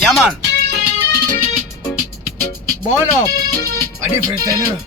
Yeah, man. Born up. A different thing, you know.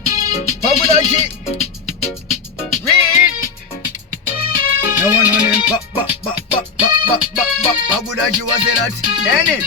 How would I see? Read. No one on him. How would I see what that? Any?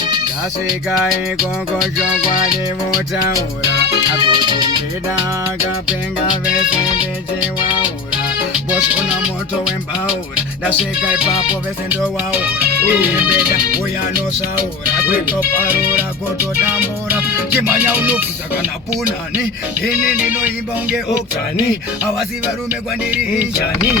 Gasika Gongo Jongwani Mutaura. Abutinda Gapenga Vesende Waura. Boss on a moto and Baura. Dasika Papo Vesendo Waura. Mbida uyano saura kwito parura koto dambura kimanya unufuza kana punani ini ninoimba unge oktani awasi varume kwandiri injani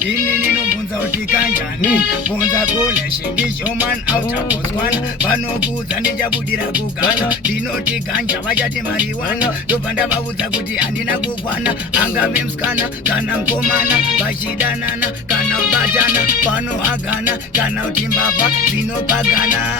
ini ninobvunza kuti kanjani bvunza kule shingisho man autaposwana vanobvudza ndichabudira kugana ndinoti ganja vachati mariwana ndobva ndavaudza kuti handina kukwana angave musikana kana mukomana vachidanana kana kubatana panohagana kana kuti mbavha dzinopagana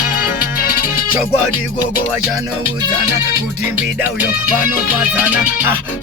chokwadi gogo vachanoudzana kuti Mbida uyo vanopadzana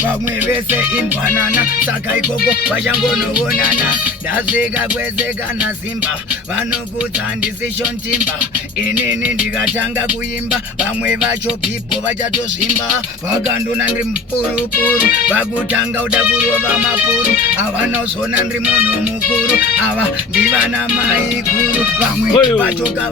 vamwe vese imbanana saka ikoko vachangonoonana ndasvika kwese kana simba vanokudza handisi shontimba inini ndikatanga kuimba vamwe vacho pipo vachatozvimba vakandona ndiri mupurupuru vakutanga uda kurova mapuru avanozona ndiri munhu mukuru ava ndivana mai guru vamwe vachoka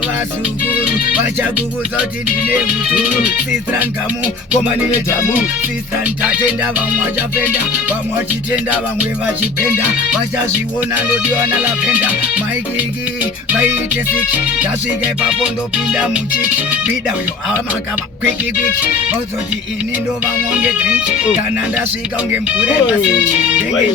vasukuru vachakukudza kuti ndine uturu sistran gamu koma ndine jamu sistran tatenda vamwe vachapenda vamwe vachitenda vamwe vachipenda vachazviona ndodiwana lapenda maikiki vaite siki ndasvika ipapo ndopinda muchiki Mbida uyo amakama kwiki kwiki vozoti ini ndovamwonge drinki kana ndasvika unge mvure masiki ndenge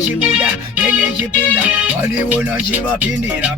chibuda ndenge chipinda vandiona chivapindira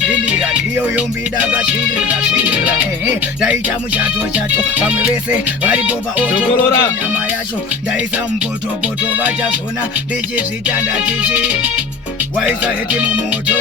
ndiyoyo Mbida akashingirira ndaita muchato chato vamwe vese varipo paoto nyama yacho ndaisa mupoto vachazona ndichizvitanda tichi waisa heti mumoto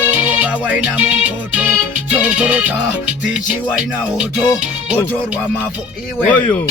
vawaina mumpoto chokorota tichi waina hoto otorwa mafo iwe